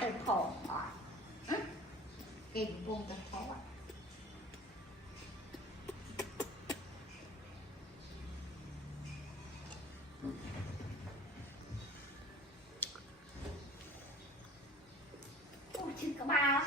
từ thổ kìm buông từ thổ chứ có ba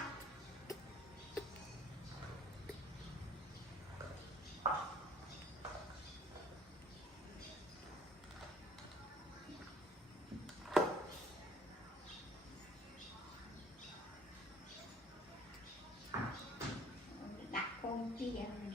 đặt con kia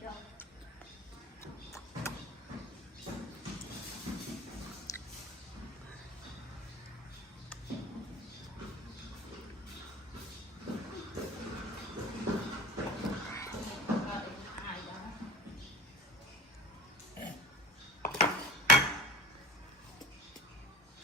rồi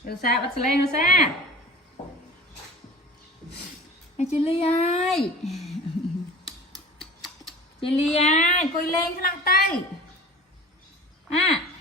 Rosa bắt lên Rosa. Chị Ly ơi. Chị Ly ơi, coi lên cái lăng tay. À.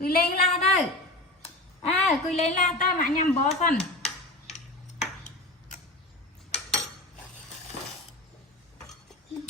Coi lên la đây. À, coi lên la ta mà nhầm bó thân.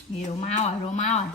Rô mau à, rô mau à.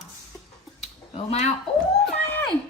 Rô mau. Ô mai ơi.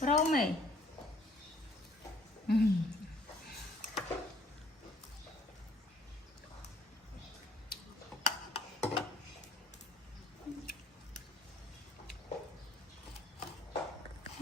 Rô mày.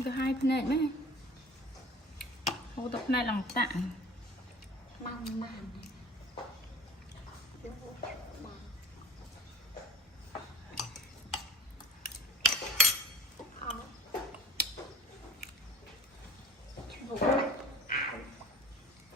Có hai phần này mấy. Hô tập này lòng tạng. măng măng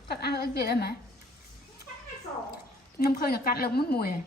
Cắt ăn ở kia mà. Năm khơi là cắt lông mất mùi này.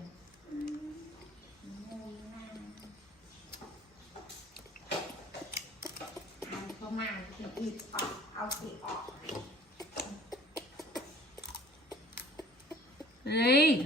Đi.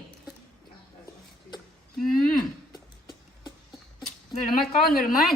Người là mấy con, người là mấy.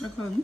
Được hứng.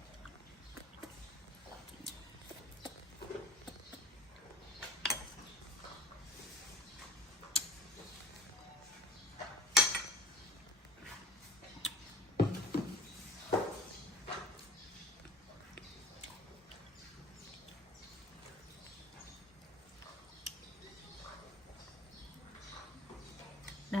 Đây.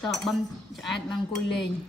Tỏ băm cho ăn bằng cùi lên.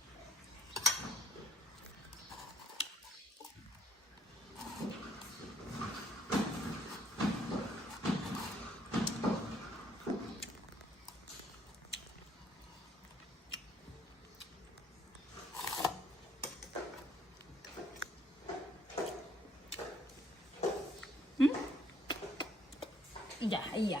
Dạ, dạ.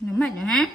Nấm mạnh rồi ha.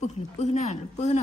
Pư nè, pư nè.